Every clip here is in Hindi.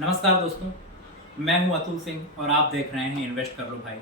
नमस्कार दोस्तों, मैं हूं अतुल सिंह और आप देख रहे हैं इन्वेस्ट कर लो भाई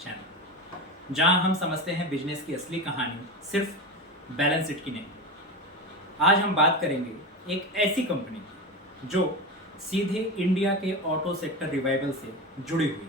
चैनल, जहां हम समझते हैं बिजनेस की असली कहानी सिर्फ बैलेंस शीट की नहीं। आज हम बात करेंगे एक ऐसी कंपनी की जो सीधे इंडिया के ऑटो सेक्टर रिवाइवल से जुड़ी हुई,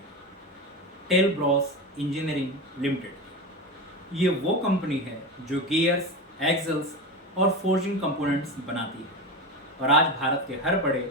टेल ब्रॉस इंजीनियरिंग लिमिटेड। ये वो कंपनी है जो गियर्स, एक्सल्स और फोर्जिंग कंपोनेंट्स बनाती है और आज भारत के हर बड़े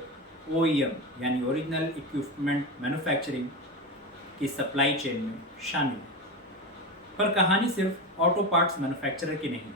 OEM यानी ओरिजिनल इक्विपमेंट मैन्युफैक्चरिंग की सप्लाई चेन में शामिल है। पर कहानी सिर्फ ऑटो पार्ट्स मैन्युफैक्चरर की नहीं है।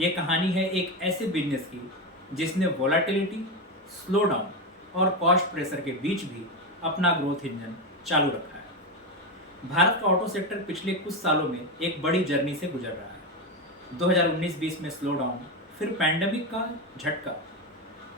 ये कहानी है एक ऐसे बिजनेस की जिसने वोलाटिलिटी, स्लो डाउन और कॉस्ट प्रेशर के बीच भी अपना ग्रोथ इंजन चालू रखा है। भारत का ऑटो सेक्टर पिछले कुछ सालों में एक बड़ी जर्नी से गुजर रहा है। 2019-20 में स्लो डाउन, फिर पैंडेमिक का झटका,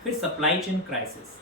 फिर सप्लाई चेन क्राइसिस,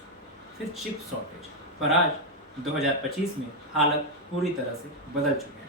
फिर चिप शॉर्टेज, पर आज 2025 में हालत पूरी तरह से बदल चुके हैं।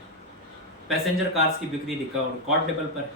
पैसेंजर कार्स की बिक्री रिकॉर्ड लेवल पर है,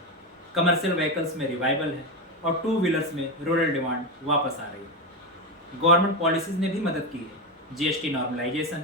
कमर्शियल व्हीकल्स में रिवाइवल है और टू व्हीलर्स में रूरल डिमांड वापस आ रही है। गवर्नमेंट पॉलिसीज ने भी मदद की है। GST normalisation,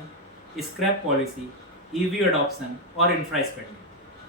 scrap policy, EV adoption और इंफ्रा स्पेंडिंग,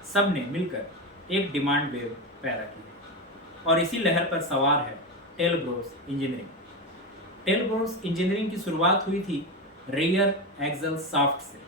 सब ने मिलकर एक डिमांड वेव पैदा की है। और इसी लहर पर सवार है Talbros engineering. Talbros engineering की शुरुआत हुई थी रेयर एक्सल साफ्ट से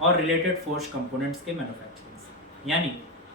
और रिलेटेड फोर्स कंपोनेंट्स के मैन्युफैक्चरिंग से, यानी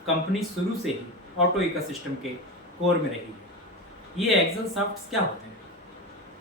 कंपनी शुरू से ही ऑटो इकोसिस्टम के कोर में रही है। ये एक्सल साफ्ट्स क्या होते हैं?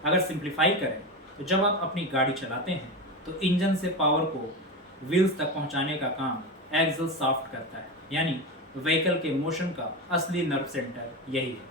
अगर सिंप्लीफाई करें तो जब आप अपनी गाड़ी चलाते हैं तो इंजन से पावर को व्हील्स तक पहुंचाने का काम एक्सल साफ्ट करता है, यानी व्हीकल के मोशन का असली नर्व सेंटर यही है।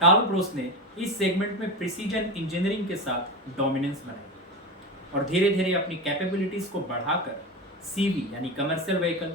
टाल ब्रोस ने इस सेगमेंट में प्रिसीजन इंजीनियरिंग के साथ डोमिनेंस बनाई और धीरे धीरे अपनी कैपेबिलिटीज़ को बढ़ाकर CV यानी commercial vehicle,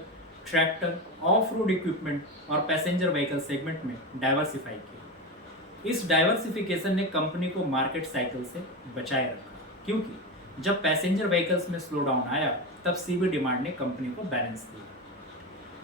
tractor, of road equipment और पैसेंजर व्हीकल सेगमेंट में डाइवर्सिफाई किया। इस डाइवर्सिफिकेशन ने कंपनी को मार्केट साइकिल से बचाए रखा, क्योंकि जब पैसेंजर व्हीकल्स में स्लो डाउन आया तब CV डिमांड ने कंपनी को बैलेंस दिया।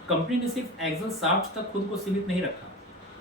कंपनी ने सिर्फ एक्सल साफ्ट तक खुद को सीमित नहीं रखा।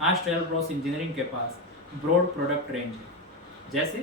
आज टेल ब्रॉस इंजीनियरिंग के पास ब्रॉड प्रोडक्ट रेंज है, जैसे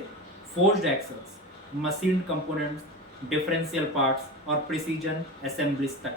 forged axles, machine components, differential parts और प्रिसीजन असेंबलीज तक।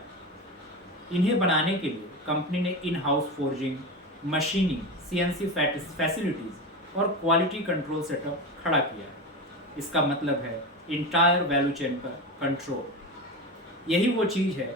इन्हें बनाने के लिए कंपनी ने in house forging, machining, CNC facilities और क्वालिटी कंट्रोल सेटअप खड़ा किया है। इसका मतलब है इंटायर वैल्यू चेन पर कंट्रोल। यही वो चीज़ है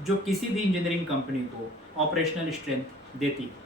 जो किसी भी इंजीनियरिंग कंपनी को ऑपरेशनल स्ट्रेंथ देती है।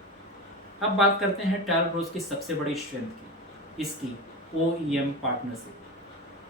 अब बात करते हैं टेल ब्रॉस की सबसे बड़ी स्ट्रेंथ की, इसकी OEM पार्टनरशिप।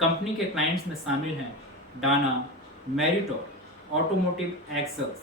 कंपनी के क्लाइंट्स में शामिल हैं Dana, Meritor, automotive axles,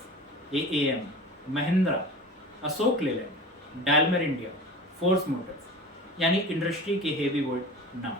AAM, Mahindra, Ashok Leyland, Daimler India, Force Motors, यानी इंडस्ट्री के हेवी वेट नाम।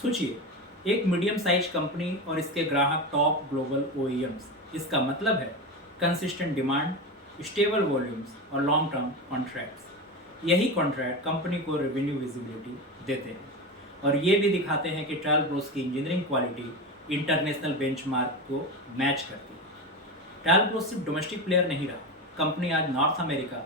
सोचिए, एक मीडियम साइज कंपनी और इसके ग्राहक टॉप ग्लोबल OEMs। इसका मतलब है कंसिस्टेंट डिमांड, स्टेबल वॉल्यूम्स और लॉन्ग टर्म कॉन्ट्रैक्ट्स। यही कॉन्ट्रैक्ट कंपनी को रेवेन्यू विजिबिलिटी देते हैं और ये भी दिखाते हैं कि टेल ब्रॉस की इंजीनियरिंग क्वालिटी इंटरनेशनल बेंचमार्क को मैच करती है। टेल ब्रॉस सिर्फ डोमेस्टिक प्लेयर नहीं रहा। कंपनी आज north America,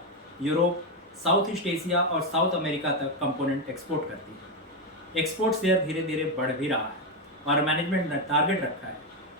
Europe, south east Asia और साउथ अमेरिका तक कंपोनेंट एक्सपोर्ट करती है। एक्सपोर्ट शेयर धीरे धीरे बढ़ भी रहा है और मैनेजमेंट ने टारगेट रखा है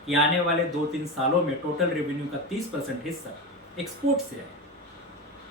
कि आने वाले 2-3 सालों में टोटल रेवेन्यू का 30% हिस्सा एक्सपोर्ट से है।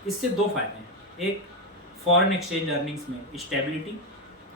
इससे दो फायदे हैं, एक फॉरेन एक्सचेंज अर्निंग्स में स्टेबिलिटी,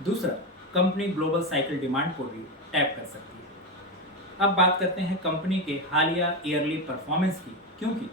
दूसरा कंपनी ग्लोबल साइकिल डिमांड को भी टैप कर सकती है। अब बात करते हैं कंपनी के हालिया ईयरली परफॉर्मेंस की, क्योंकि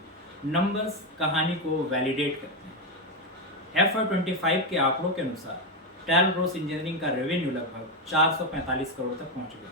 नंबर्स कहानी को वैलिडेट करते हैं। FY25 के आंकड़ों के अनुसार टेल ब्रॉस इंजीनियरिंग का रेवेन्यू लगभग 445 करोड़ तक पहुंच गया,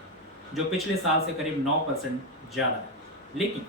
जो पिछले साल से करीब 9% ज़्यादा है। लेकिन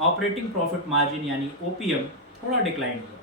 ऑपरेटिंग प्रॉफिट मार्जिन यानी OPM थोड़ा डिक्लाइन हुआ,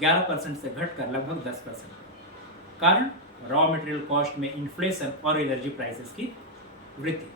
11% से घटकर लगभग 10%। कारण रॉ मटेरियल कॉस्ट में इन्फ्लेशन और एनर्जी प्राइसेस की वृद्धि।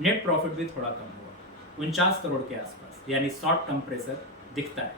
नेट प्रॉफिट भी थोड़ा कम हुआ, 49 करोड़ के आसपास, यानी शॉर्ट टर्म प्रेशर दिखता है।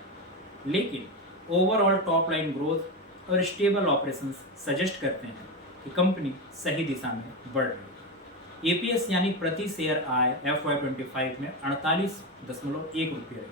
लेकिन ओवरऑल टॉप लाइन ग्रोथ और स्टेबल ऑपरेशंस सजेस्ट करते हैं कि कंपनी सही दिशा में बढ़ रही है। EPS यानी प्रति शेयर आय FY25 में 48.1 रुपये रही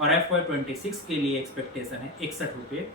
और FY26 के लिए एक्सपेक्टेशन है 61 रुपये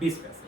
20 पैसे।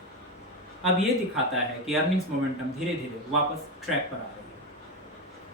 अब ये दिखाता है कि अर्निंग्स मोमेंटम धीरे धीरे वापस ट्रैक पर आ रही है।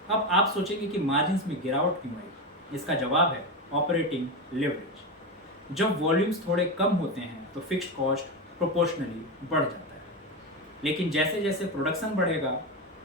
अब आप सोचेंगे कि मार्जिन्स में गिरावट क्यों आई? इसका जवाब है ऑपरेटिंग लेवरेज। जब वॉल्यूम्स थोड़े कम होते हैं तो फिक्स्ड कॉस्ट प्रोपोर्शनली बढ़ जाता है, लेकिन जैसे जैसे प्रोडक्शन बढ़ेगा,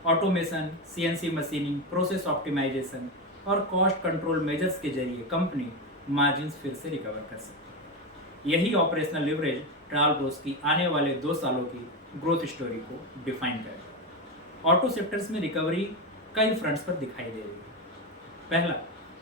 automation, CNC machining, process optimisation और कॉस्ट कंट्रोल मेजर्स के जरिए कंपनी मार्जिन्स फिर से रिकवर कर सकती है। यही ऑपरेशनल लिवरेज ट्रायल ब्रोस की आने वाले 2 सालों की ग्रोथ स्टोरी को डिफाइन करेगा। ऑटो सेक्टर्स में रिकवरी कई फ्रंट्स पर दिखाई दे रही है। पहला,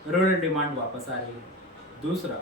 रूरल डिमांड वापस आ रही है। दूसरा,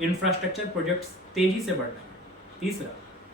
इंफ्रास्ट्रक्चर प्रोजेक्ट्स तेजी से बढ़ रहे हैं। तीसरा,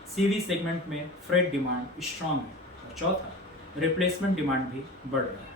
सीवी सेगमेंट में फ्रेट डिमांड स्ट्रांग है। और चौथा, रिप्लेसमेंट डिमांड भी बढ़ रहा है।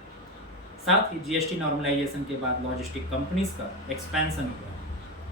साथ ही जीएसटी नॉर्मलाइजेशन के बाद लॉजिस्टिक कंपनीज का एक्सपेंशन हुआ है।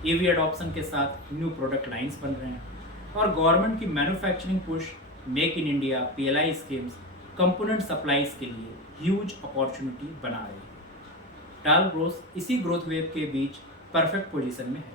ईवी एडॉप्शन के साथ न्यू प्रोडक्ट लाइंस बन रहे हैं और गवर्नमेंट की manufacturing push, make in India, PLI schemes component supplies के लिए ह्यूज अपॉर्चुनिटी बना रही है। ट्रायल ब्रोस इसी ग्रोथ वेव के बीच परफेक्ट पोजीशन में है।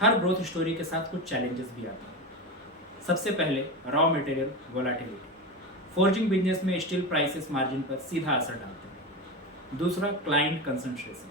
हर ग्रोथ स्टोरी के साथ कुछ चैलेंजेस भी आते हैं। सबसे पहले raw material volatility. Forging business में स्टील प्राइसेस मार्जिन पर सीधा असर डालते हैं। दूसरा, क्लाइंट कंसंट्रेशन।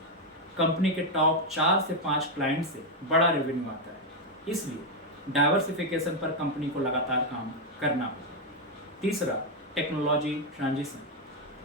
कंपनी के टॉप 4 से 5 क्लाइंट से बड़ा रेवेन्यू आता है, इसलिए डाइवर्सिफिकेशन पर कंपनी को लगातार काम करना होगा। तीसरा, टेक्नोलॉजी ट्रांजिशन।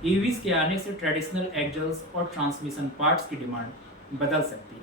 ईवीज के आने से ट्रेडिशनल एक्जल्स और ट्रांसमिशन पार्ट्स की डिमांड बदल सकती है,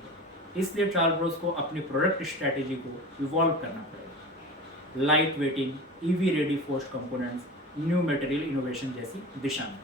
इसलिए ट्रायल ब्रोस को अपनी प्रोडक्ट स्ट्रेटेजी को इवॉल्व करना पड़ेगा। Light waiting, EV ready forced components, new material innovation जैसी दिशा में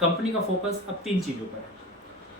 कंपनी का फोकस अब 3 चीज़ों पर है।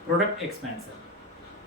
प्रोडक्ट एक्सपेंशन,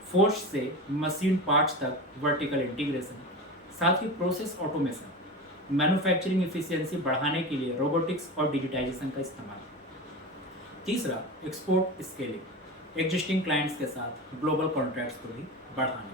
फोर्स से मशीन पार्ट्स तक वर्टिकल इंटीग्रेशन, साथ ही प्रोसेस ऑटोमेशन, मैन्युफैक्चरिंग एफिशिएंसी बढ़ाने के लिए रोबोटिक्स और डिजिटाइजेशन का इस्तेमाल। तीसरा, एक्सपोर्ट स्केलिंग, एग्जिस्टिंग क्लाइंट्स के साथ ग्लोबल कॉन्ट्रैक्ट्स को भी बढ़ाना।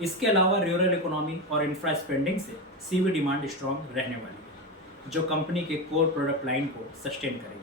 इसके अलावा रूरल इकोनॉमी और इंफ्रा स्पेंडिंग से सीवी डिमांड स्ट्रॉन्ग रहने वाली है, जो कंपनी के कोर प्रोडक्ट लाइन को सस्टेन करेगी।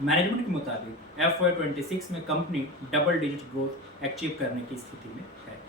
मैनेजमेंट के मुताबिक FY26 में company double digit growth achieve करने की स्थिति में है।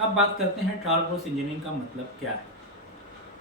अब बात करते हैं ट्रायल ब्रोस इंजीनियरिंग का मतलब क्या है।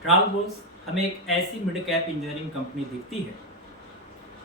ट्रायल ब्रोस हमें एक ऐसी मिड कैप इंजीनियरिंग कंपनी दिखती है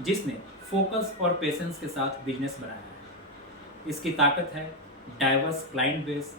जिसने फोकस और पेशेंस के साथ बिजनेस बनाया है। इसकी ताकत है diverse client base,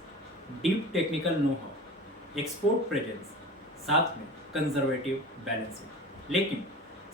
deep technical know how, export presence, साथ में कंजर्वेटिव बैलेंस शीट। लेकिन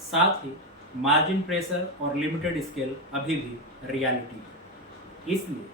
साथ ही मार्जिन प्रेशर और लिमिटेड स्केल अभी भी रियलिटी है। इसलिए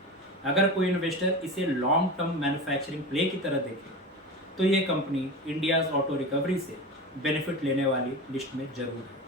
अगर कोई इन्वेस्टर इसे लॉन्ग टर्म मैन्युफैक्चरिंग प्ले की तरह देखे तो ये कंपनी इंडियाज़ ऑटो रिकवरी से बेनिफिट लेने वाली लिस्ट में जरूर है।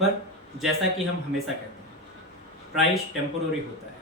पर जैसा कि हम हमेशा कहते हैं, प्राइस टेम्पोररी होता है,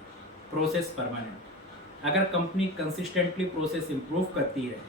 प्रोसेस परमानेंट। अगर कंपनी कंसिस्टेंटली प्रोसेस इंप्रूव करती है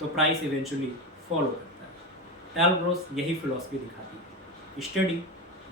तो प्राइस इवेंचुअली फॉलो करता है। ट्रायल ब्रोस यही फिलॉसफी दिखाती है, study,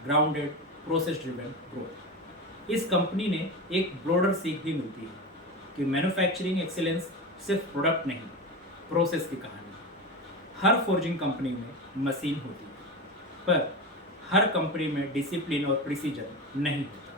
grounded, process driven growth. इस कंपनी ने एक ब्रॉडर सीख भी मिलती है कि मैन्युफैक्चरिंग एक्सीलेंस सिर्फ प्रोडक्ट नहीं, प्रोसेस की कहानी है। हर फोर्जिंग कंपनी में मशीन होती है, पर हर कंपनी में डिसिप्लिन और प्रिसीजन नहीं होता।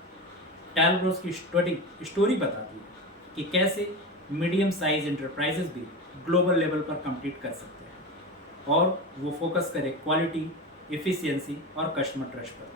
ट्रायल ब्रोस की स्टोरी बताती है कि कैसे मीडियम साइज एंटरप्राइजेस भी ग्लोबल लेवल पर कम्पीट कर सकते हैं और वो फोकस करे क्वालिटी, एफिशिएंसी और कस्टमर ट्रस्ट पर।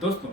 दोस्तों,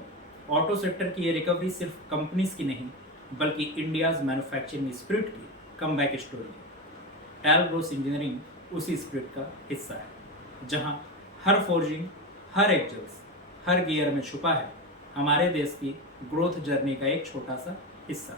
ऑटो सेक्टर की ये रिकवरी सिर्फ कंपनीज की नहीं बल्कि इंडियाज़ मैन्युफैक्चरिंग स्पिरिट की कमबैक स्टोरी है। ट्रायल ब्रोस इंजीनियरिंग उसी स्पिरिट का हिस्सा है, जहां हर फोर्जिंग, हर एक्जल्स, हर गियर में छुपा है हमारे देश की ग्रोथ जर्नी का एक छोटा सा हिस्सा।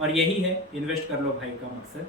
और यही है इन्वेस्ट कर लो भाई का मकसद,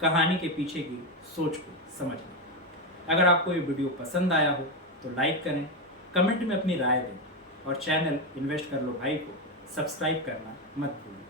कहानी के पीछे की सोच को समझना। अगर आपको ये वीडियो पसंद आया हो तो लाइक करें, कमेंट में अपनी राय दें और चैनल इन्वेस्ट कर लो भाई को सब्सक्राइब करना मत भूलिए,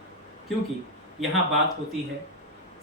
क्योंकि यहाँ बात होती है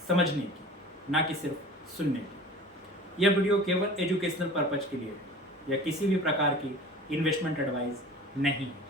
समझने की, ना कि सिर्फ सुनने की। यह वीडियो केवल एजुकेशनल पर्पज के लिए है या किसी भी प्रकार की इन्वेस्टमेंट एडवाइस नहीं है।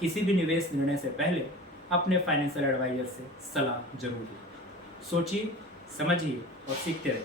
किसी भी निवेश निर्णय से पहले अपने फाइनेंशियल एडवाइजर से सलाह जरूर लें। सोचिए, समझिए और सीखते रहिए,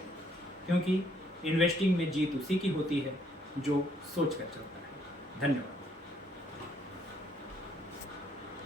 क्योंकि इन्वेस्टिंग में जीत उसी की होती है जो सोच कर चलता है। धन्यवाद।